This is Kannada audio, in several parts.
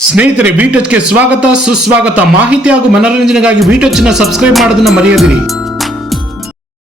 ಸ್ನೇಹಿತರೆ, ವಿಟಚ್ಗೆ ಸ್ವಾಗತ ಸುಸ್ವಾಗತ. ಮಾಹಿತಿ ಹಾಗೂ ಮನೋರಂಜನೆಗಾಗಿ ವಿಟಚ್ನ ಸಬ್ಸ್ಕ್ರೈಬ್ ಮಾಡೋದನ್ನ ಮರೆಯದಿರಿ.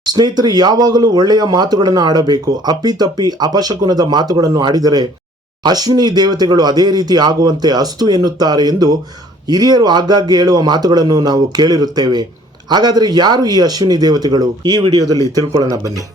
ಸ್ನೇಹಿತರೆ, ಯಾವಾಗಲೂ ಒಳ್ಳೆಯ ಮಾತುಗಳನ್ನು ಆಡಬೇಕು. ಅಪ್ಪಿತಪ್ಪಿ ಅಪಶಕುನದ ಮಾತುಗಳನ್ನು ಆಡಿದರೆ ಅಶ್ವಿನಿ ದೇವತೆಗಳು ಅದೇ ರೀತಿ ಆಗುವಂತೆ ಅಸ್ತು ಎನ್ನುತ್ತಾರೆ ಎಂದು ಹಿರಿಯರು ಆಗಾಗ್ಗೆ ಹೇಳುವ ಮಾತುಗಳನ್ನು ನಾವು ಕೇಳಿರುತ್ತೇವೆ. ಹಾಗಾದರೆ ಯಾರು ಈ ಅಶ್ವಿನಿ ದೇವತೆಗಳು? ಈ ವಿಡಿಯೋದಲ್ಲಿ ತಿಳ್ಕೊಳ್ಳೋಣ ಬನ್ನಿ.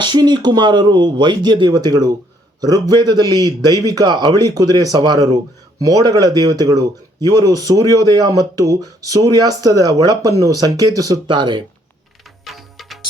ಅಶ್ವಿನಿ ಕುಮಾರರು ವೈದ್ಯ ದೇವತೆಗಳು. ಋಗ್ವೇದದಲ್ಲಿ ದೈವಿಕ ಅವಳಿ ಕುದುರೆ ಸವಾರರು, ಮೋಡಗಳ ದೇವತೆಗಳು. ಇವರು ಸೂರ್ಯೋದಯ ಮತ್ತು ಸೂರ್ಯಾಸ್ತದ ಹೊಳಪನ್ನು ಸಂಕೇತಿಸುತ್ತಾರೆ.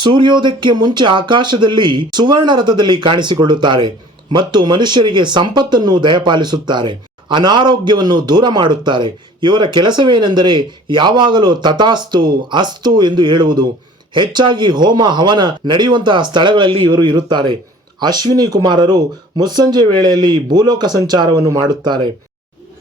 ಸೂರ್ಯೋದಯಕ್ಕೆ ಮುಂಚೆ ಆಕಾಶದಲ್ಲಿ ಸುವರ್ಣ ರಥದಲ್ಲಿ ಕಾಣಿಸಿಕೊಳ್ಳುತ್ತಾರೆ ಮತ್ತು ಮನುಷ್ಯರಿಗೆ ಸಂಪತ್ತನ್ನು ದಯಪಾಲಿಸುತ್ತಾರೆ, ಅನಾರೋಗ್ಯವನ್ನು ದೂರ ಮಾಡುತ್ತಾರೆ. ಇವರ ಕೆಲಸವೇನೆಂದರೆ ಯಾವಾಗಲೂ ತಥಾಸ್ತು ಅಸ್ತು ಎಂದು ಹೇಳುವುದು. ಹೆಚ್ಚಾಗಿ ಹೋಮ ಹವನ ನಡೆಯುವಂತಹ ಸ್ಥಳಗಳಲ್ಲಿ ಇವರು ಇರುತ್ತಾರೆ. ಅಶ್ವಿನಿ ಕುಮಾರರು ಮುಸ್ಸಂಜೆ ವೇಳೆಯಲ್ಲಿ ಭೂಲೋಕ ಸಂಚಾರವನ್ನು ಮಾಡುತ್ತಾರೆ.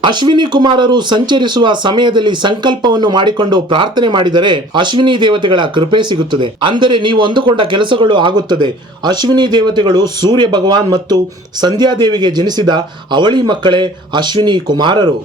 ಅಶ್ವಿನಿ ಕುಮಾರರು ಸಂಚರಿಸುವ ಸಮಯದಲ್ಲಿ ಸಂಕಲ್ಪವನ್ನು ಮಾಡಿಕೊಂಡು ಪ್ರಾರ್ಥನೆ ಮಾಡಿದರೆ ಅಶ್ವಿನಿ ದೇವತೆಗಳ ಕೃಪೆ ಸಿಗುತ್ತದೆ. ಅಂದರೆ ನೀವು ಅಂದುಕೊಂಡ ಕೆಲಸಗಳು ಆಗುತ್ತದೆ. ಅಶ್ವಿನಿ ದೇವತೆಗಳು ಸೂರ್ಯ ಭಗವಾನ್ ಮತ್ತು ಸಂಧ್ಯಾದೇವಿಗೆ ಜನಿಸಿದ ಅವಳಿ ಮಕ್ಕಳೇ ಅಶ್ವಿನಿ ಕುಮಾರರು.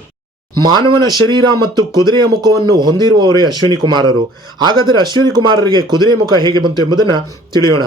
ಮಾನವನ ಶರೀರ ಮತ್ತು ಕುದುರೆಯ ಮುಖವನ್ನು ಹೊಂದಿರುವವರೇ ಅಶ್ವಿನಿ ಕುಮಾರರು. ಹಾಗಾದರೆ ಅಶ್ವಿನಿ ಕುಮಾರರಿಗೆ ಕುದುರೆ ಮುಖ ಹೇಗೆ ಬಂತು ಎಂಬುದನ್ನು ತಿಳಿಯೋಣ.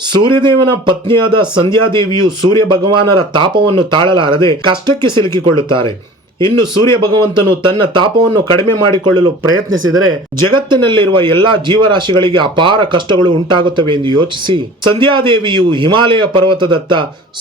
ಸೂರ್ಯದೇವನ ಪತ್ನಿಯಾದ ಸಂಧ್ಯಾದೇವಿಯು ಸೂರ್ಯ ಭಗವಾನರ ತಾಪವನ್ನು ತಾಳಲಾರದೆ ಕಷ್ಟಕ್ಕೆ ಸಿಲುಕಿಕೊಳ್ಳುತ್ತಾರೆ. ಇನ್ನು ಸೂರ್ಯ ಭಗವಂತನು ತನ್ನ ತಾಪವನ್ನು ಕಡಿಮೆ ಮಾಡಿಕೊಳ್ಳಲು ಪ್ರಯತ್ನಿಸಿದರೆ ಜಗತ್ತಿನಲ್ಲಿರುವ ಎಲ್ಲಾ ಜೀವರಾಶಿಗಳಿಗೆ ಅಪಾರ ಕಷ್ಟಗಳು ಉಂಟಾಗುತ್ತವೆ ಎಂದು ಯೋಚಿಸಿ ಸಂಧ್ಯಾದೇವಿಯು ಹಿಮಾಲಯ ಪರ್ವತದತ್ತ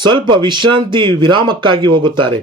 ಸ್ವಲ್ಪ ವಿಶ್ರಾಂತಿ ವಿರಾಮಕ್ಕಾಗಿ ಹೋಗುತ್ತಾರೆ.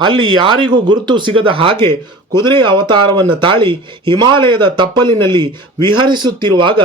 ಅಲ್ಲಿ ಯಾರಿಗೂ ಗುರುತು ಸಿಗದ ಹಾಗೆ ಕುದುರೆಯ ಅವತಾರವನ್ನು ತಾಳಿ ಹಿಮಾಲಯದ ತಪ್ಪಲಿನಲ್ಲಿ ವಿಹರಿಸುತ್ತಿರುವಾಗ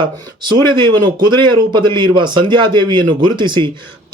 ಸೂರ್ಯದೇವನು ಕುದುರೆಯ ರೂಪದಲ್ಲಿ ಇರುವ ಸಂಧ್ಯಾದೇವಿಯನ್ನು ಗುರುತಿಸಿ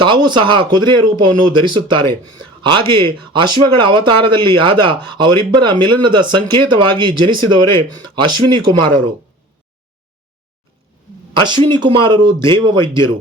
ತಾವೂ ಸಹ ಕುದುರೆಯ ರೂಪವನ್ನು ಧರಿಸುತ್ತಾರೆ. ಹಾಗೆಯೇ ಅಶ್ವಗಳ ಅವತಾರದಲ್ಲಿ ಆದ ಅವರಿಬ್ಬರ ಮಿಲನದ ಸಂಕೇತವಾಗಿ ಜನಿಸಿದವರೇ ಅಶ್ವಿನಿ ಕುಮಾರರು. ಅಶ್ವಿನಿ ಕುಮಾರರು ದೇವವೈದ್ಯರು.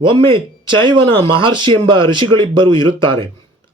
ಒಮ್ಮೆ ಚೈವನ ಮಹರ್ಷಿ ಎಂಬ ಋಷಿಗಳಿಬ್ಬರು ಇರುತ್ತಾರೆ.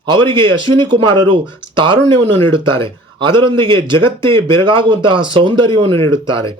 ಅವರಿಗೆ ಅಶ್ವಿನಿ ಕುಮಾರರು ತಾರುಣ್ಯವನ್ನು ನೀಡುತ್ತಾರೆ. ಅದರೊಂದಿಗೆ ಜಗತ್ತೇ ಬೆರಗಾಗುವಂತಹ ಸೌಂದರ್ಯವನ್ನು ನೀಡುತ್ತಾರೆ.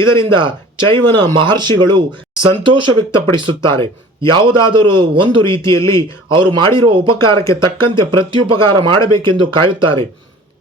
ಇದರಿಂದ ಚೈವನ ಮಹರ್ಷಿಗಳು ಸಂತೋಷ ವ್ಯಕ್ತಪಡಿಸುತ್ತಾರೆ. ಯಾವುದಾದರೂ ಒಂದು ರೀತಿಯಲ್ಲಿ ಅವರು ಮಾಡಿರುವ ಉಪಕಾರಕ್ಕೆ ತಕ್ಕಂತೆ ಪ್ರತ್ಯುಪಕಾರ ಮಾಡಬೇಕೆಂದು ಕಾಯುತ್ತಾರೆ.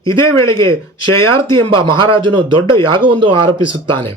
ಇದೇ ವೇಳೆಗೆ ಶ್ರೇಯಾರ್ಥಿ ಎಂಬ ಮಹಾರಾಜನು ದೊಡ್ಡ ಯಾಗವನ್ನು ಆರೋಪಿಸುತ್ತಾನೆ.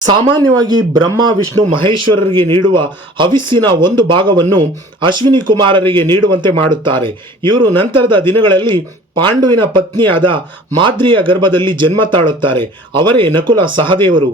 ಸಾಮಾನ್ಯವಾಗಿ ಬ್ರಹ್ಮ ವಿಷ್ಣು ಮಹೇಶ್ವರರಿಗೆ ನೀಡುವ ಹವಿಸ್ಸಿನ ಒಂದು ಭಾಗವನ್ನು ಅಶ್ವಿನಿ ಕುಮಾರರಿಗೆ ನೀಡುವಂತೆ ಮಾಡುತ್ತಾರೆ. ಇವರು ನಂತರದ ದಿನಗಳಲ್ಲಿ ಪಾಂಡುವಿನ ಪತ್ನಿಯಾದ ಮಾದ್ರಿಯ ಗರ್ಭದಲ್ಲಿ ಜನ್ಮ ತಾಳುತ್ತಾರೆ. ಅವರೇ ನಕುಲ ಸಹದೇವರು.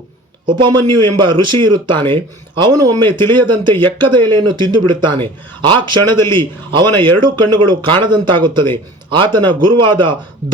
ಉಪಮನ್ಯು ಎಂಬ ಋಷಿ ಇರುತ್ತಾನೆ. ಅವನು ಒಮ್ಮೆ ತಿಳಿಯದಂತೆ ಎಕ್ಕದ ಎಲೆಯನ್ನು ತಿಂದು ಬಿಡುತ್ತಾನೆ. ಆ ಕ್ಷಣದಲ್ಲಿ ಅವನ ಎರಡೂ ಕಣ್ಣುಗಳು ಕಾಣದಂತಾಗುತ್ತದೆ. ಆತನ ಗುರುವಾದ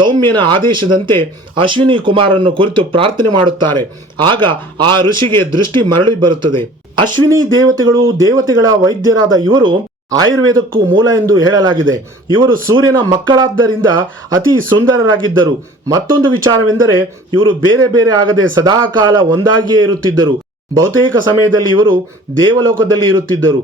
ದೌಮ್ಯನ ಆದೇಶದಂತೆ ಅಶ್ವಿನಿ ಕುಮಾರನ್ನು ಕುರಿತು ಪ್ರಾರ್ಥನೆ ಮಾಡುತ್ತಾರೆ. ಆಗ ಆ ಋಷಿಗೆ ದೃಷ್ಟಿ ಮರಳಿ ಬರುತ್ತದೆ. ಅಶ್ವಿನಿ ದೇವತೆಗಳು ದೇವತೆಗಳ ವೈದ್ಯರಾದ ಇವರು ಆಯುರ್ವೇದಕ್ಕೂ ಮೂಲ ಎಂದು ಹೇಳಲಾಗಿದೆ. ಇವರು ಸೂರ್ಯನ ಮಕ್ಕಳಾದ್ದರಿಂದ ಅತಿ ಸುಂದರರಾಗಿದ್ದರು. ಮತ್ತೊಂದು ವಿಚಾರವೆಂದರೆ ಇವರು ಬೇರೆ ಬೇರೆ ಆಗದೆ ಸದಾಕಾಲ ಒಂದಾಗಿಯೇ ಇರುತ್ತಿದ್ದರು. ಬಹುತೇಕ ಸಮಯದಲ್ಲಿ ಇವರು ದೇವಲೋಕದಲ್ಲಿ ಇರುತ್ತಿದ್ದರು.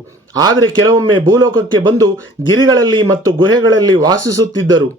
ಆದರೆ ಕೆಲವೊಮ್ಮೆ ಭೂಲೋಕಕ್ಕೆ ಬಂದು ಗಿರಿಗಳಲ್ಲಿ ಮತ್ತು ಗುಹೆಗಳಲ್ಲಿ ವಾಸಿಸುತ್ತಿದ್ದರು.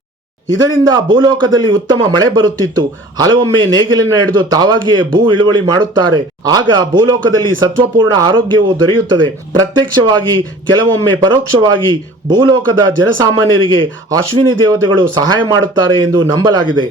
ಇದರಿಂದ ಭೂಲೋಕದಲ್ಲಿ ಉತ್ತಮ ಮಳೆ ಬರುತ್ತಿತ್ತು. ಹಲವೊಮ್ಮೆ ನೇಗಿಲನ್ನು ಹಿಡಿದು ತಾವಾಗಿಯೇ ಭೂ ಇಳುವಳಿ ಮಾಡುತ್ತಾರೆ. ಆಗ ಭೂಲೋಕದಲ್ಲಿ ಸತ್ವಪೂರ್ಣ ಆರೋಗ್ಯವು ದೊರೆಯುತ್ತದೆ. ಪ್ರತ್ಯಕ್ಷವಾಗಿ ಕೆಲವೊಮ್ಮೆ ಪರೋಕ್ಷವಾಗಿ ಭೂಲೋಕದ ಜನಸಾಮಾನ್ಯರಿಗೆ ಅಶ್ವಿನಿ ದೇವತೆಗಳು ಸಹಾಯ ಮಾಡುತ್ತಾರೆ ಎಂದು ನಂಬಲಾಗಿದೆ.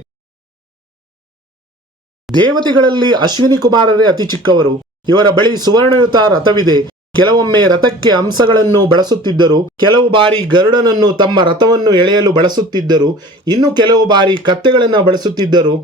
ದೇವತೆಗಳಲ್ಲಿ ಅಶ್ವಿನಿ ಕುಮಾರರೇ ಅತಿ ಚಿಕ್ಕವರು. ಇವರ ಬಳಿ ಸುವರ್ಣಯುತ ರಥವಿದೆ. ಕೆಲವೊಮ್ಮೆ ರಥಕ್ಕೆ ಹಂಸಗಳನ್ನು ಬಳಸುತ್ತಿದ್ದರು. ಕೆಲವು ಬಾರಿ ಗರುಡನನ್ನು ತಮ್ಮ ರಥವನ್ನು ಎಳೆಯಲು ಬಳಸುತ್ತಿದ್ದರು. ಇನ್ನು ಕೆಲವು ಬಾರಿ ಕತ್ತೆಗಳನ್ನು ಬಳಸುತ್ತಿದ್ದರು.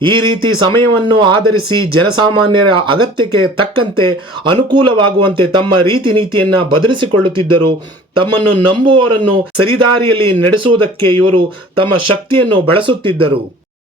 ಈ ರೀತಿ ಸಮಯವನ್ನು ಆಧರಿಸಿ ಜನಸಾಮಾನ್ಯರ ಅಗತ್ಯಕ್ಕೆ ತಕ್ಕಂತೆ ಅನುಕೂಲವಾಗುವಂತೆ ತಮ್ಮ ರೀತಿ ನೀತಿಯನ್ನು ಬದಲಿಸಿಕೊಳ್ಳುತ್ತಿದ್ದರು. ತಮ್ಮನ್ನು ನಂಬುವವರನ್ನು ಸರಿದಾರಿಯಲ್ಲಿ ನಡೆಸುವುದಕ್ಕೆ ಇವರು ತಮ್ಮ ಶಕ್ತಿಯನ್ನು ಬಳಸುತ್ತಿದ್ದರು.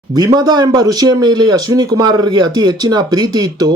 ವಿಮದ ಎಂಬ ಋಷಿಯ ಮೇಲೆ ಅಶ್ವಿನಿ ಕುಮಾರರಿಗೆ ಅತಿ ಹೆಚ್ಚಿನ ಪ್ರೀತಿ ಇತ್ತು,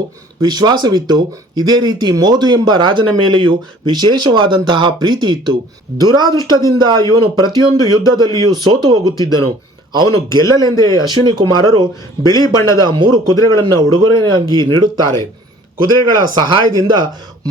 ವಿಶ್ವಾಸವಿತ್ತು. ಇದೇ ರೀತಿ ಮೋದು ಎಂಬ ರಾಜನ ಮೇಲೆಯೂ ವಿಶೇಷವಾದಂತಹ ಪ್ರೀತಿ ಇತ್ತು. ದುರಾದೃಷ್ಟದಿಂದ ಇವನು ಪ್ರತಿಯೊಂದು ಯುದ್ಧದಲ್ಲಿಯೂ ಸೋತು ಹೋಗುತ್ತಿದ್ದನು. ಅವನು ಗೆಲ್ಲಲೆಂದೇ ಅಶ್ವಿನಿ ಕುಮಾರರು ಬಿಳಿ ಬಣ್ಣದ 3 ಕುದುರೆಗಳನ್ನು ಉಡುಗೊರೆಯಾಗಿ ನೀಡುತ್ತಾರೆ. ಕುದುರೆಗಳ ಸಹಾಯದಿಂದ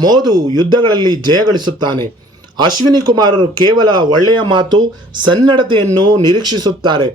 ಮೋದು ಯುದ್ಧಗಳಲ್ಲಿ ಜಯಗಳಿಸುತ್ತಾನೆ. ಅಶ್ವಿನಿ ಕುಮಾರರು ಕೇವಲ ಒಳ್ಳೆಯ ಮಾತು ಸನ್ನಡತೆಯನ್ನು ನಿರೀಕ್ಷಿಸುತ್ತಾರೆ.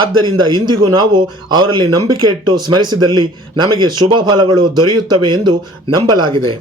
ಆದ್ದರಿಂದ ಇಂದಿಗೂ ನಾವು ಅವರಲ್ಲಿ ನಂಬಿಕೆ ಇಟ್ಟು ಸ್ಮರಿಸಿದಲ್ಲಿ ನಮಗೆ ಶುಭ ಫಲಗಳು ದೊರೆಯುತ್ತವೆ ಎಂದು ನಂಬಲಾಗಿದೆ.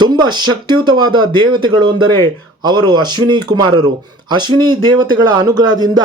ತುಂಬ ಶಕ್ತಿಯುತವಾದ ದೇವತೆಗಳು ಅಂದರೆ ಅವರು ಅಶ್ವಿನಿ ಕುಮಾರರು. ಅಶ್ವಿನಿ ದೇವತೆಗಳ ಅನುಗ್ರಹದಿಂದ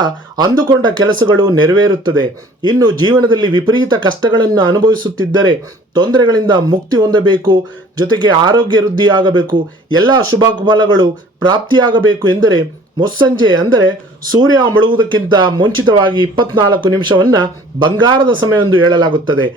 ಅಂದುಕೊಂಡ ಕೆಲಸಗಳು ನೆರವೇರುತ್ತದೆ. ಇನ್ನು ಜೀವನದಲ್ಲಿ ವಿಪರೀತ ಕಷ್ಟಗಳನ್ನು ಅನುಭವಿಸುತ್ತಿದ್ದರೆ ತೊಂದರೆಗಳಿಂದ ಮುಕ್ತಿ ಹೊಂದಬೇಕು, ಜೊತೆಗೆ ಆರೋಗ್ಯ ವೃದ್ಧಿಯಾಗಬೇಕು, ಎಲ್ಲ ಶುಭ ಫಲಗಳು ಪ್ರಾಪ್ತಿಯಾಗಬೇಕು ಎಂದರೆ ಮುಸ್ಸಂಜೆ ಅಂದರೆ ಸೂರ್ಯ ಮುಳುಗುವುದಕ್ಕಿಂತ ಮುಂಚಿತವಾಗಿ 24 ನಿಮಿಷವನ್ನು ಬಂಗಾರದ ಸಮಯವೆಂದು ಹೇಳಲಾಗುತ್ತದೆ.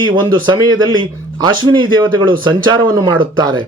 ಈ ಒಂದು ಸಮಯದಲ್ಲಿ ಅಶ್ವಿನಿ ದೇವತೆಗಳು ಸಂಚಾರವನ್ನು ಮಾಡುತ್ತಾರೆ.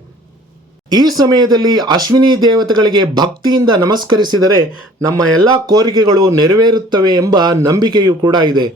ಈ ಸಮಯದಲ್ಲಿ ಅಶ್ವಿನಿ ದೇವತೆಗಳಿಗೆ ಭಕ್ತಿಯಿಂದ ನಮಸ್ಕರಿಸಿದರೆ ನಮ್ಮ ಎಲ್ಲ ಕೋರಿಕೆಗಳು ನೆರವೇರುತ್ತವೆ ಎಂಬ ನಂಬಿಕೆಯೂ ಕೂಡ ಇದೆ.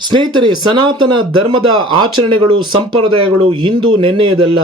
ಸ್ನೇಹಿತರೆ, ಸನಾತನ ಧರ್ಮದ ಆಚರಣೆಗಳು, ಸಂಪ್ರದಾಯಗಳು ಇಂದು ನೆನ್ನೆಯದಲ್ಲ.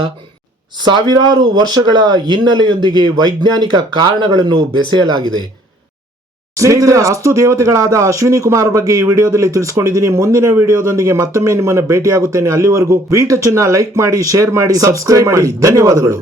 ಸಾವಿರಾರು ವರ್ಷಗಳ ಹಿನ್ನೆಲೆಯೊಂದಿಗೆ ವೈಜ್ಞಾನಿಕ ಕಾರಣಗಳನ್ನು ಬೆಸೆಯಲಾಗಿದೆ. ಸ್ನೇಹಿತರೆ, ಅಸ್ತು ದೇವತೆಗಳಾದ ಅಶ್ವಿನಿ ಕುಮಾರ್ ಬಗ್ಗೆ ಈ ವಿಡಿಯೋದಲ್ಲಿ ತಿಳಿಸ್ಕೊಂಡಿದ್ದೀನಿ. ಮುಂದಿನ ವಿಡಿಯೋದೊಂದಿಗೆ ಮತ್ತೊಮ್ಮೆ ನಿಮ್ಮನ್ನು ಭೇಟಿಯಾಗುತ್ತೇನೆ. ಅಲ್ಲಿವರೆಗೂ ವಿ ಟಚ್ ಅನ್ನು ಲೈಕ್ ಮಾಡಿ, ಶೇರ್ ಮಾಡಿ, ಸಬ್ಸ್ಕ್ರೈಬ್ ಮಾಡಿ. ಧನ್ಯವಾದಗಳು.